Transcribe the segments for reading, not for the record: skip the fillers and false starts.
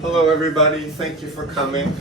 Hello everybody, thank you for coming.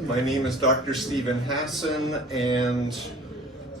My name is Dr. Stephen Hassan, and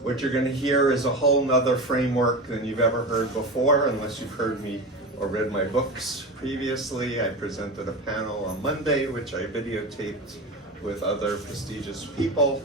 what you're going to hear is a whole nother framework than you've ever heard before, unless you've heard me or read my books previously. I presented a panel on Monday, which I videotaped with other prestigious people,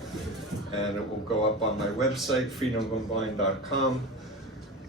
and it will go up on my website, freedomofmind.com.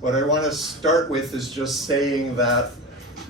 What I want to start with is just saying that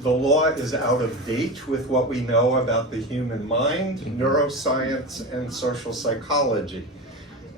the law is out of date with what we know about the human mind, neuroscience, and social psychology.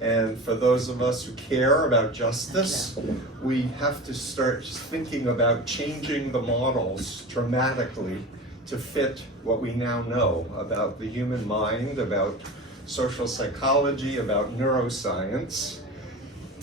And for those of us who care about justice, we have to start thinking about changing the models dramatically to fit what we now know about the human mind, about social psychology, about neuroscience.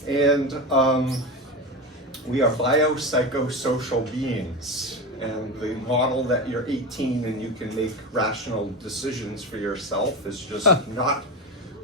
And we are biopsychosocial beings. And the model that you're 18 and you can make rational decisions for yourself is just not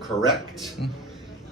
correct.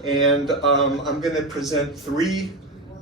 And I'm going to present three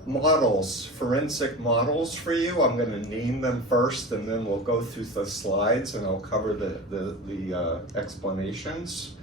models, forensic models for you. I'm going to name them first, and then we'll go through the slides and I'll cover the explanations.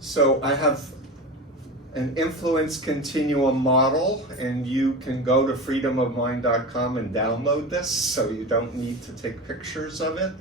So I have an influence continuum model, and you can go to freedomofmind.com and download this, so you don't need to take pictures of it.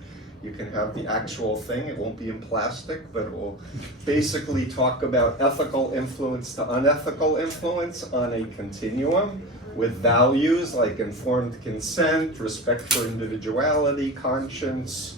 You can have the actual thing. It won't be in plastic, but it will basically talk about ethical influence to unethical influence on a continuum with values like informed consent, respect for individuality, conscience,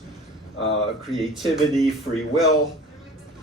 creativity, free will,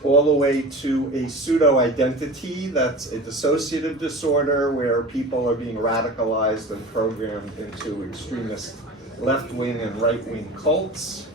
all the way to a pseudo-identity that's a dissociative disorder where people are being radicalized and programmed into extremist left-wing and right-wing cults.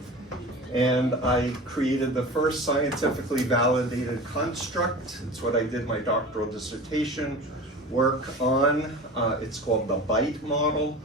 And I created the first scientifically validated construct. It's what I did my doctoral dissertation work on. It's called the BITE model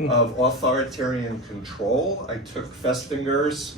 of authoritarian control. I took Festinger's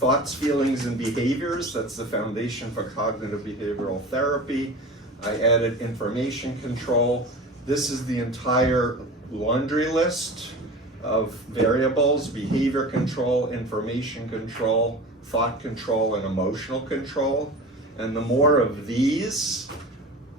thoughts, feelings, and behaviors. That's the foundation for cognitive behavioral therapy. I added information control. This is the entire laundry list of variables: behavior control, information control, thought control, and emotional control. And the more of these,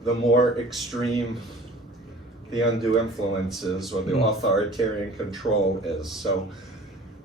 the more extreme the undue influence is, or the authoritarian control is. So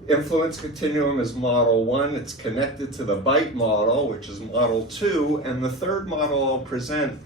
influence continuum is model 1. It's connected to the BITE model, which is model 2. And the third model I'll present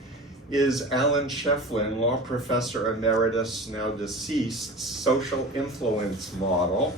is Alan Shefflin, law professor emeritus, now deceased, social influence model,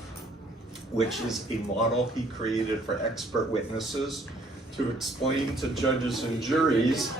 which is a model he created for expert witnesses to explain to judges and juries,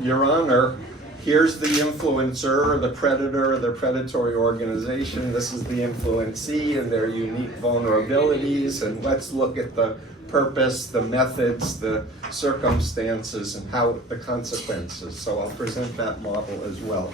Your Honor, here's the influencer, or the predator, or the predatory organization. This is the influencee and their unique vulnerabilities, and let's look at the purpose, the methods, the circumstances, and how the consequences. So I'll present that model as well.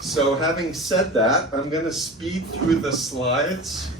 So having said that, I'm going to speed through the slides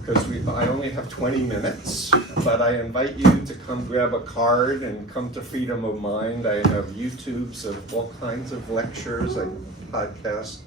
because I only have 20 minutes, but I invite you to come grab a card and come to Freedom of Mind. I have YouTubes of all kinds of lectures, I podcast,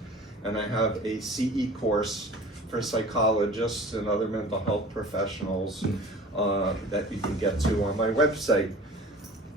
and I have a CE course for psychologists and other mental health professionals that you can get to on my website.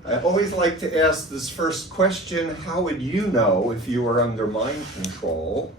I always like to ask this first question: how would you know if you were under mind control?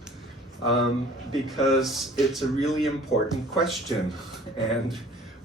Because it's a really important question, and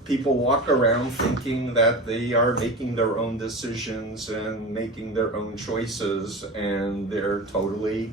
people walk around thinking that they are making their own decisions and making their own choices, and they're totally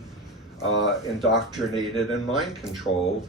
indoctrinated and mind controlled.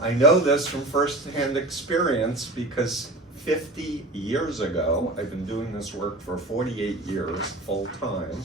I know this from firsthand experience because 50 years ago, I've been doing this work for 48 years full time.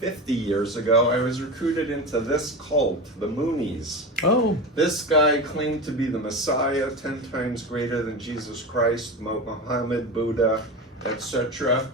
50 years ago, I was recruited into this cult, the Moonies. Oh. This guy claimed to be the Messiah, 10 times greater than Jesus Christ, Muhammad, Buddha, etc.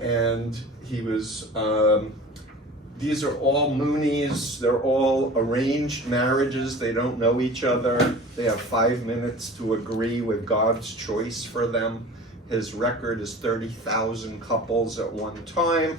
And he was, these are all Moonies. They're all arranged marriages. They don't know each other. They have 5 minutes to agree with God's choice for them. His record is 30,000 couples at one time.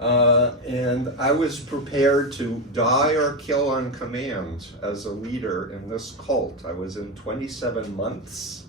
And I was prepared to die or kill on command as a leader in this cult. I was in 27 months.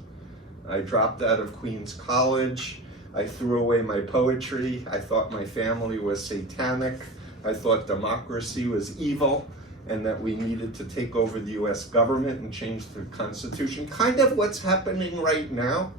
I dropped out of Queens College. I threw away my poetry. I thought my family was satanic. I thought democracy was evil and that we needed to take over the US government and change the Constitution. Kind of what's happening right now.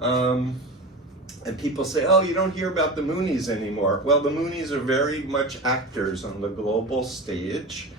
And people say, oh, you don't hear about the Moonies anymore. Well, the Moonies are very much actors on the global stage.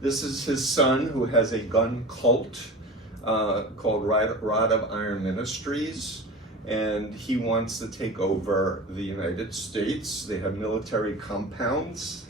This is his son, who has a gun cult called Rod of Iron Ministries, and he wants to take over the United States. They have military compounds.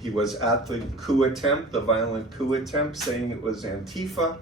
He was at the coup attempt, the violent coup attempt, saying it was Antifa.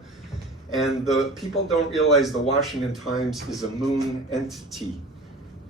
And the people don't realize the Washington Times is a moon entity.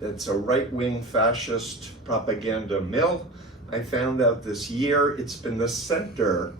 It's a right-wing fascist propaganda mill. I found out this year it's been the center,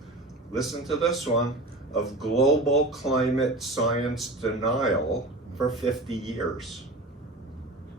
listen to this one, of global climate science denial for 50 years.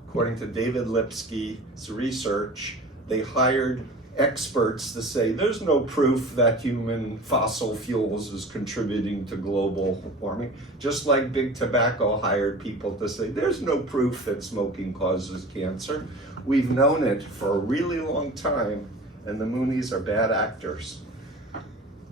According to David Lipsky's research, they hired experts to say there's no proof that human fossil fuels is contributing to global warming, just like big tobacco hired people to say there's no proof that smoking causes cancer. We've known it for a really long time, and the Moonies are bad actors.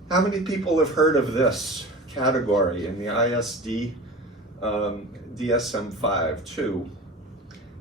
How many people have heard of this category in the ISD DSM-5 too?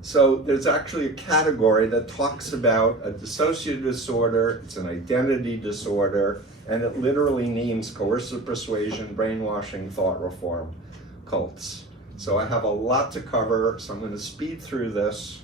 So there's actually a category that talks about a dissociative disorder. It's an identity disorder, and it literally names coercive persuasion, brainwashing, thought reform cults. So I have a lot to cover, so I'm going to speed through this.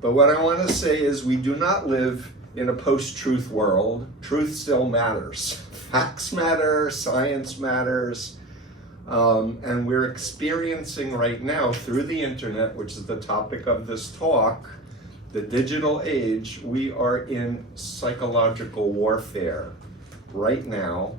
But what I want to say is we do not live in a post-truth world. Truth still matters. Facts matter, science matters. And we're experiencing right now through the internet, which is the topic of this talk, the digital age. We are in psychological warfare right now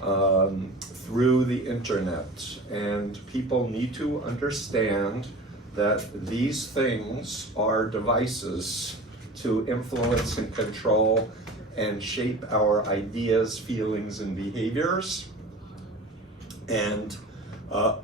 through the internet. And people need to understand that these things are devices to influence and control and shape our ideas, feelings, and behaviors. And how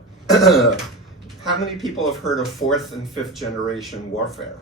many people have heard of 4th and 5th generation warfare?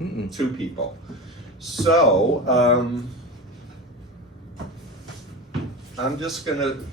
Mm-mm. 2 people. So I'm just going to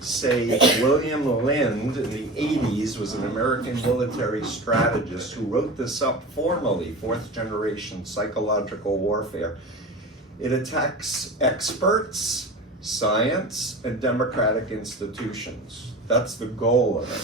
say William Lynn in the 80s was an American military strategist who wrote this up formally, 4th generation psychological warfare. It attacks experts, science, and democratic institutions. That's the goal of it.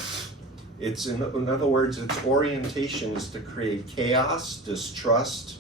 It's in other words, its orientation is to create chaos, distrust,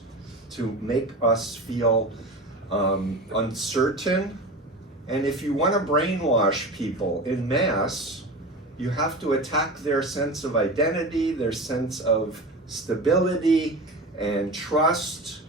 to make us feel uncertain. And if you want to brainwash people in mass, you have to attack their sense of identity, their sense of stability and trust.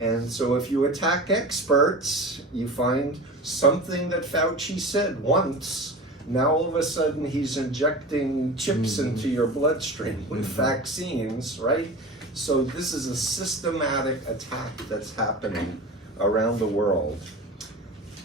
And so if you attack experts, you find something that Fauci said once. Now all of a sudden he's injecting chips into your bloodstream with vaccines, right? So this is a systematic attack that's happening around the world.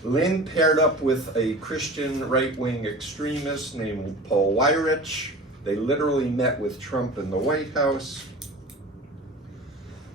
Lynn paired up with a Christian right-wing extremist named Paul Weyrich. They literally met with Trump in the White House.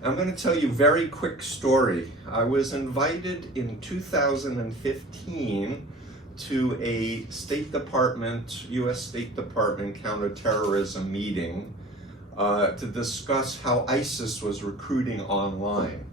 I'm going to tell you a very quick story. I was invited in 2015 to a State Department, U.S. State Department counterterrorism meeting to discuss how ISIS was recruiting online.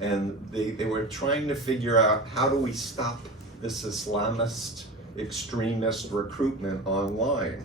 And they were trying to figure out how do we stop this Islamist extremist recruitment online.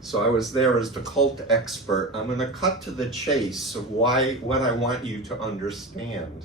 So I was there as the cult expert. I'm going to cut to the chase of what I want you to understand.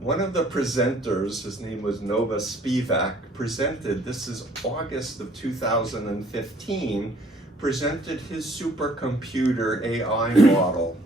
One of the presenters, his name was Nova Spivak, presented, this is August of 2015, presented his supercomputer AI model,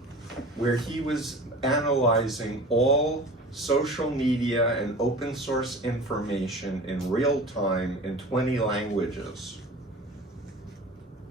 where he was analyzing all social media and open source information in real time in 20 languages.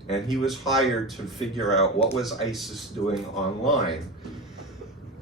And he was hired to figure out what was ISIS doing online.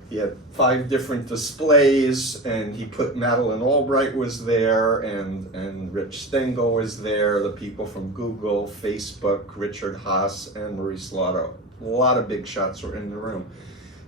He had 5 different displays, and he put Madeleine Albright was there, and Rich Stengel was there, the people from Google, Facebook, Richard Haas, and Maurice Lotto. A lot of big shots were in the room.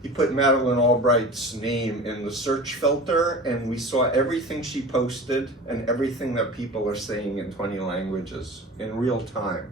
He put Madeleine Albright's name in the search filter, and we saw everything she posted and everything that people are saying in 20 languages in real time.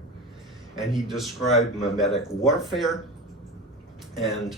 And he described mimetic warfare, and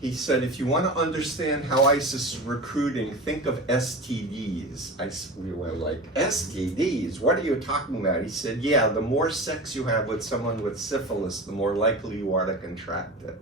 he said, if you want to understand how ISIS is recruiting, think of STDs. We were like, STDs? What are you talking about? He said, yeah, the more sex you have with someone with syphilis, the more likely you are to contract it.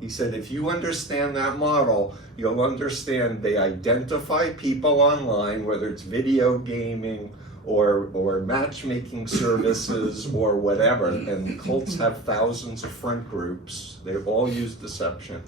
He said, if you understand that model, you'll understand they identify people online, whether it's video gaming or matchmaking services or whatever, and cults have thousands of front groups. They all use deception.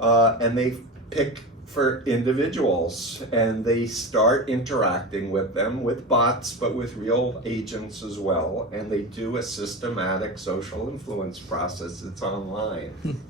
And they pick for individuals, and they start interacting with them with bots, but with real agents as well, and they do a systematic social influence process. It's online.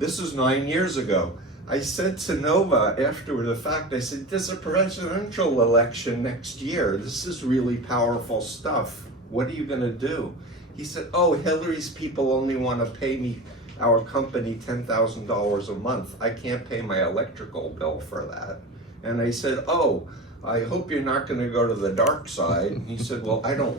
This was 9 years ago. I said to Nova after the fact, I said, there's a presidential election next year. This is really powerful stuff. What are you going to do? He said, oh, Hillary's people only want to pay me, our company, $10,000 a month. I can't pay my electrical bill for that. And I said, oh, I hope you're not going to go to the dark side. And he said, well, I don't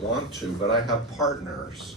want to, but I have partners.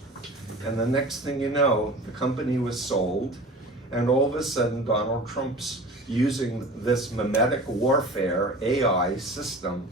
And the next thing you know, the company was sold. And all of a sudden, Donald Trump's using this mimetic warfare AI system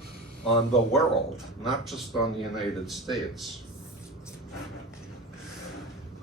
on the world, not just on the United States.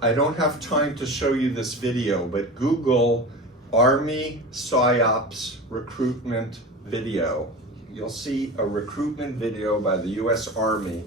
I don't have time to show you this video, but Google Army PsyOps recruitment video. You'll see a recruitment video by the US Army.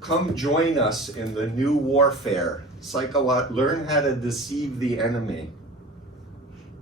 Come join us in the new warfare. Learn how to deceive the enemy.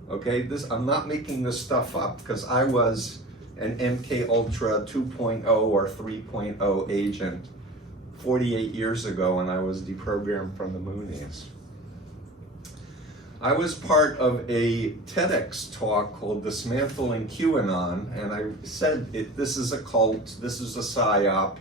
Okay, I'm not making this stuff up because I was an MK Ultra 2.0 or 3.0 agent 48 years ago when I was deprogrammed from the Moonies. I was part of a TEDx talk called Dismantling QAnon, and I said, this is a cult, this is a PSYOP.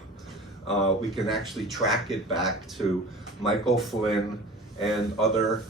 We can actually track it back to Michael Flynn and other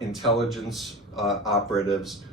intelligence operatives.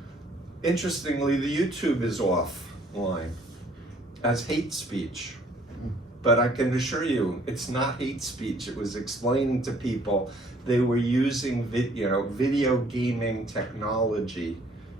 Interestingly, the YouTube is offline as hate speech, but I can assure you it's not hate speech. It was explaining to people they were using video gaming technology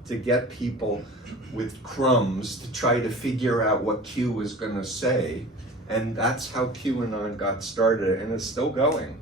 to get people with crumbs to try to figure out what Q was going to say, and that's how QAnon got started, and it's still going.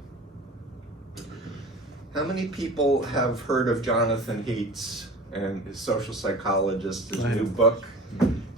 How many people have heard of Jonathan Haidt's and his social psychologist, his new book,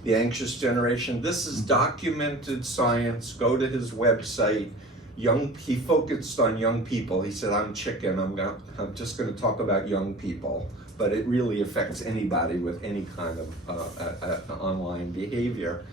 The Anxious Generation? This is documented science. Go to his website. He focused on young people. He said, I'm chicken. I'm just going to talk about young people. But it really affects anybody with any kind of online behavior.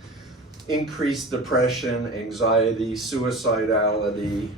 Increased depression, anxiety, suicidality,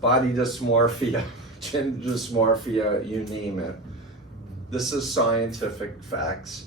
body dysmorphia, gender dysmorphia, you name it. This is scientific facts.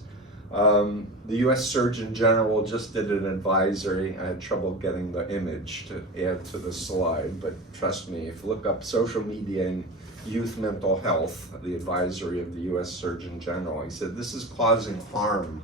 The US Surgeon General just did an advisory. I had trouble getting the image to add to the slide, but trust me, if you look up social media and youth mental health, the advisory of the US Surgeon General, he said this is causing harm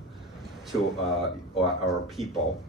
to our people.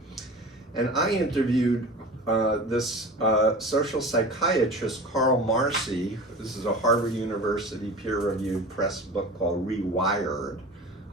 And I interviewed this social psychiatrist, Carl Marcy. This is a Harvard University peer-reviewed press book called Rewired.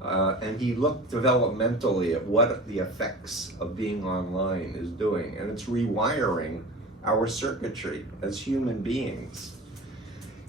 And he looked developmentally at what the effects of being online is doing. And it's rewiring our circuitry as human beings.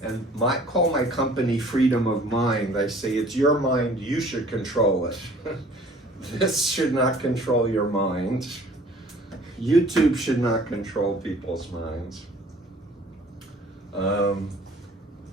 And call my company Freedom of Mind. I say, it's your mind, you should control it. This should not control your mind. YouTube should not control people's minds.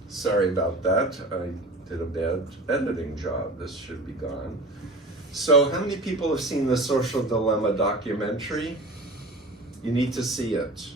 Sorry about that. I did a bad editing job. This should be gone. So how many people have seen the Social Dilemma documentary? You need to see it.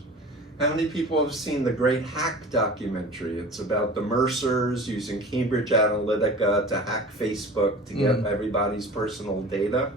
How many people have seen the Great Hack documentary? It's about the Mercers using Cambridge Analytica to hack Facebook to get everybody's personal data.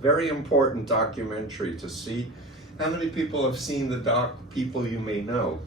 Very important documentary to see. How many people have seen the doc People You May Know?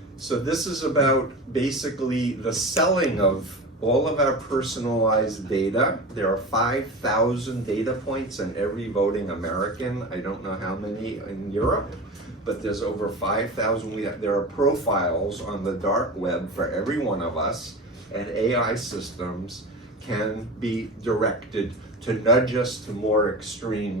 So this is about basically the selling of all of our personalized data. There are 5,000 data points in every voting American. I don't know how many in Europe, but there's over 5,000. There are profiles on the dark web for every one of us, and AI systems can be directed to nudge us to more extreme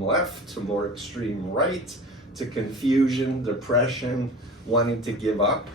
left, to more extreme right, to confusion, depression, wanting to give up,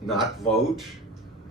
not vote,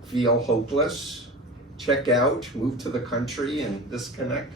feel hopeless, check out, move to the country and disconnect.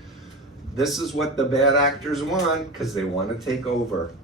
This is what the bad actors want because they want to take over.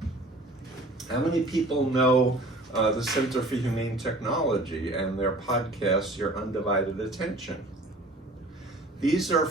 How many people know the Center for Humane Technology and their podcast, Your Undivided Attention? These are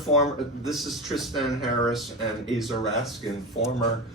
this is Tristan Harris and Asa Raskin, former,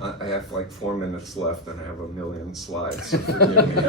I have like 4 minutes left and I have a million slides, so forgive me.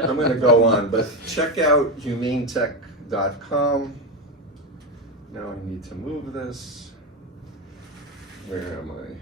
I'm going to go on, but check out humanetech.com. Now I need to move this. Where am I?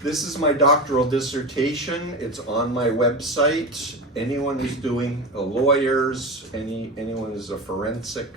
This is my doctoral dissertation. It's on my website. Anyone who's doing lawyers, anyone who's a forensic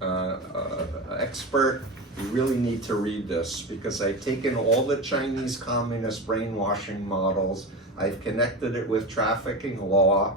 expert, you really need to read this because I've taken all the Chinese communist brainwashing models, I've connected it with trafficking law,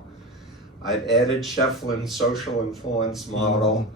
I've added Shefflin's social influence model,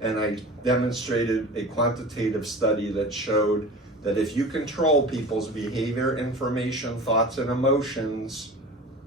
and I demonstrated a quantitative study that showed that if you control people's behavior, information, thoughts, and emotions,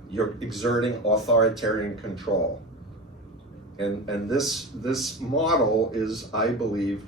you're exerting authoritarian control. And this model is, I believe,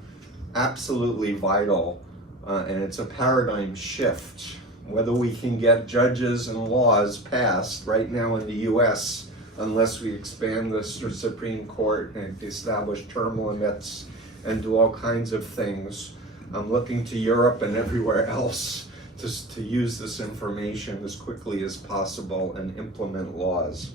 absolutely vital, and it's a paradigm shift. Whether we can get judges and laws passed right now in the US, unless we expand the Supreme Court and establish term limits and do all kinds of things. I'm looking to Europe and everywhere else to use this information as quickly as possible and implement laws.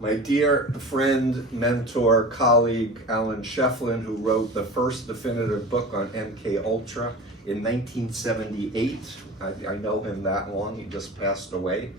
My dear friend, mentor, colleague, Alan Shefflin, who wrote the first definitive book on MK Ultra in 1978. I know him that long, he just passed away.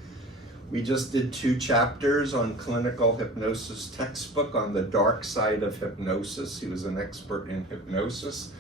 We just did 2 chapters on clinical hypnosis textbook on the dark side of hypnosis. He was an expert in hypnosis.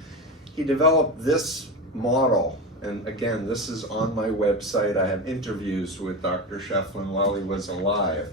He developed this model, and again, this is on my website. I have interviews with Dr. Shefflin while he was alive.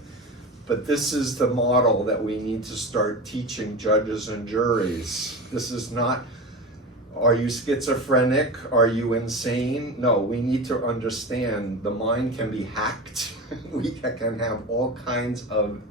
But this is the model that we need to start teaching judges and juries. This is not, are you schizophrenic? Are you insane? No, we need to understand the mind can be hacked. We can have all kinds of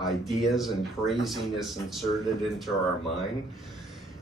ideas and craziness inserted into our mind.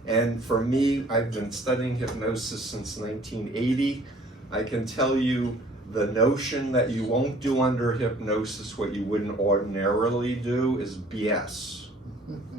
And for me, I've been studying hypnosis since 1980. I can tell you the notion that you won't do under hypnosis what you wouldn't ordinarily do is BS.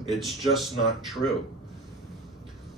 It's just not true.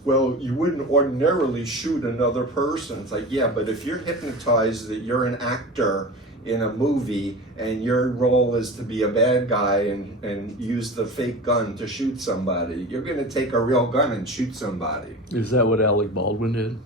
Well, you wouldn't ordinarily shoot another person. It's like, yeah, but if you're hypnotized that you're an actor in a movie and your role is to be a bad guy and use the fake gun to shoot somebody, you're going to take a real gun and shoot somebody. Is that what Alec Baldwin did?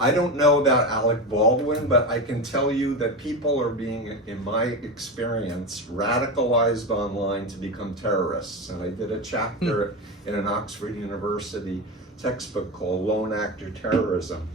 I don't know about Alec Baldwin, but I can tell you that people are being, in my experience, radicalized online to become terrorists. And I did a chapter in an Oxford University textbook called Lone Actor Terrorism.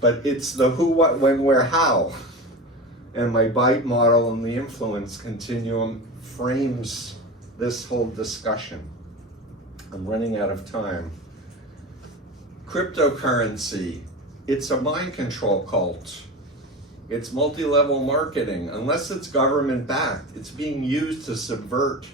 But it's the who, what, when, where, how. And my BITE model and the influence continuum frames this whole discussion. I'm running out of time. Cryptocurrency. It's a mind control cult. It's multi-level marketing. Unless it's government-backed, it's being used to subvert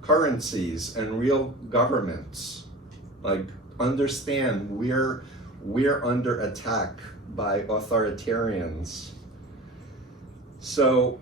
currencies and real governments. Like, understand, we're under attack by authoritarians. So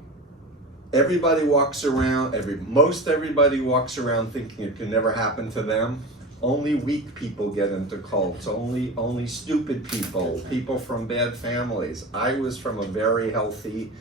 everybody walks around, most everybody walks around thinking it can never happen to them. Only weak people get into cults. Only stupid people, people from bad families. I was from a very healthy,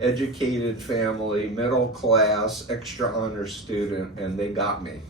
educated family, middle class, extra honor student, and they got me.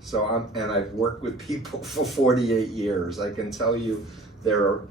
So I've worked with people for 48 years. I can tell you there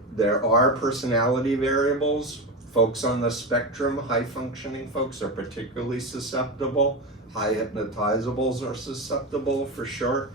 are personality variables. Folks on the spectrum, high functioning folks, are particularly susceptible. High hypnotizables are susceptible for sure.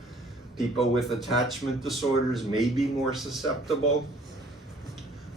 People with attachment disorders may be more susceptible.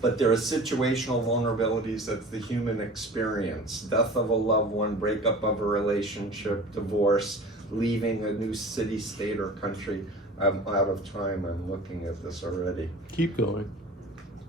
But there are situational vulnerabilities. That's the human experience. Death of a loved one, breakup of a relationship, divorce, leaving a new city, state, or country. I'm out of time. I'm looking at this already. Keep going.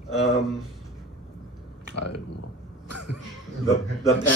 The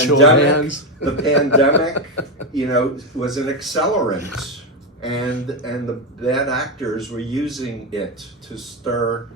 Show pandemic, hands. the pandemic, was an accelerant, and the bad actors were using it to stir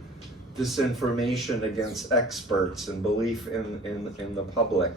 disinformation against experts and belief in the public.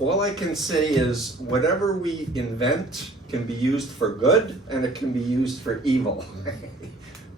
All I can say is whatever we invent can be used for good and it can be used for evil.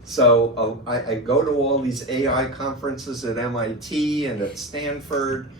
So I go to all these AI conferences at MIT and at Stanford,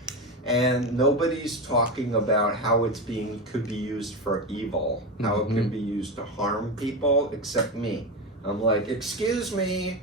and nobody's talking about how could be used for evil, how it can be used to harm people, except me. I'm like, excuse me,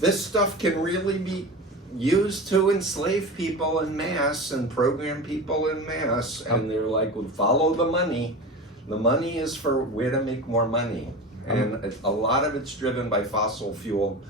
this stuff can really be used to enslave people in mass and program people in mass. And they're like, well, follow the money. The money is for where to make more money. And a lot of it's driven by fossil fuel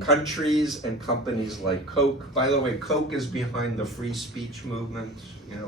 countries and companies like Coke. By the way, Coke is behind the free speech movement,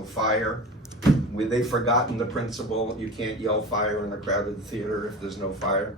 fire. They've forgotten the principle, you can't yell fire in a crowded theater if there's no fire.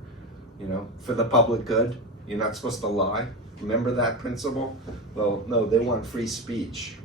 For the public good, you're not supposed to lie. Remember that principle? Well, no, they want free speech.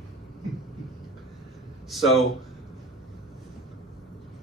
So,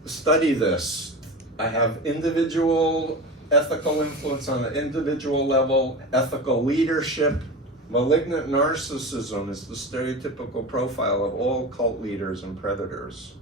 study this. I have individual ethical influence on the individual level, ethical leadership. Malignant narcissism is the stereotypical profile of all cult leaders and predators.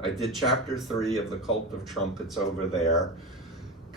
I did chapter 3 of The Cult of Trump, it's over there,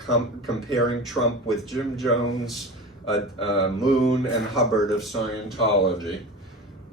comparing Trump with Jim Jones, Moon, and Hubbard of Scientology,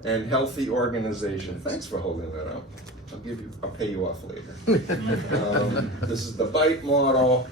and healthy organization. Thanks for holding that up. I'll pay you off later. This is the BITE model.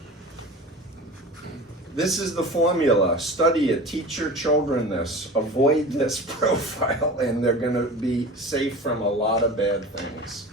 This is the formula. Study it. Teach your children this. Avoid this profile, and they're going to be safe from a lot of bad things.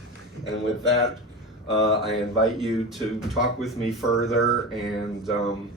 And with that, I invite you to talk with me further, and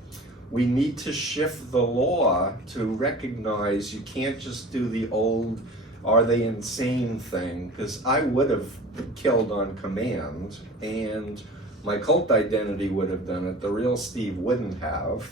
we need to shift the law to recognize you can't just do the old are they insane thing, because I would have killed on command and my cult identity would have done it. The real Steve wouldn't have.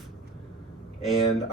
And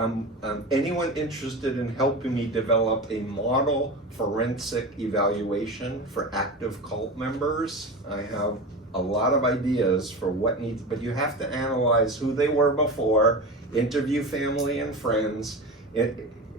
anyone interested in helping me develop a model forensic evaluation for active cult members, I have a lot of ideas for what needs, but you have to analyze who they were before, interview family and friends,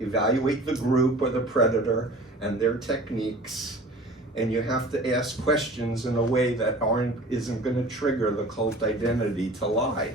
evaluate the group or the predator and their techniques, and you have to ask questions in a way that isn't going to trigger the cult identity to lie.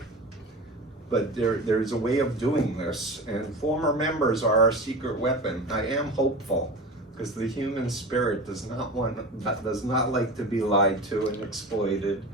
But there's a way of doing this, and former members are our secret weapon. I am hopeful, because the human spirit does not like to be lied to and exploited,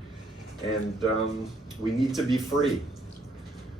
and we need to be free.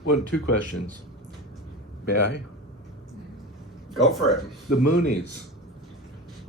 Well, 2 questions. May I? Go for it. The Moonies,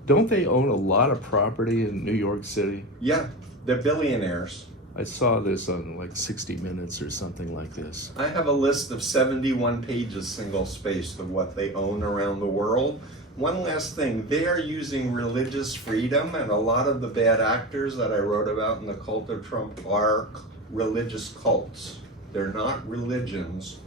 don't they own a lot of property in New York City? Yeah, they're billionaires. I saw this on like 60 Minutes or something like this. I have a list of 71 pages single-spaced of what they own around the world. One last thing, they are using religious freedom, and a lot of the bad actors that I wrote about in The Cult of Trump are religious cults. They're not religions,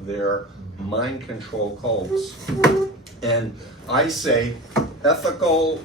they're mind control cults. And I say ethical,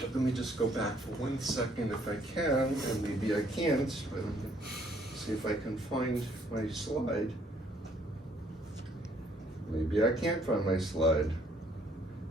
let me just go back for 1 second if I can, and maybe I can't, but see if I can find my slide. Maybe I can't find my slide.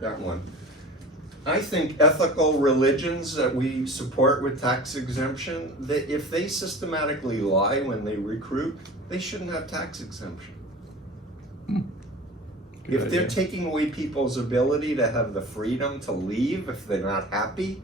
That one. I think ethical religions that we support with tax exemption, that if they systematically lie when they recruit, they shouldn't have tax exemption. Good If they're idea. taking away people's ability to have the freedom to leave if they're not happy,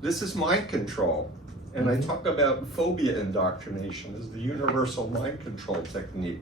this is mind control. And I talk about phobia indoctrination as the universal mind control technique.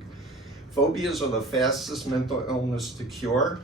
Phobias are the fastest mental illness to cure,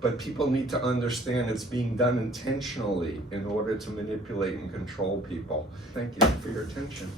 but people need to understand it's being done intentionally in order to manipulate and control people. Thank you for your attention.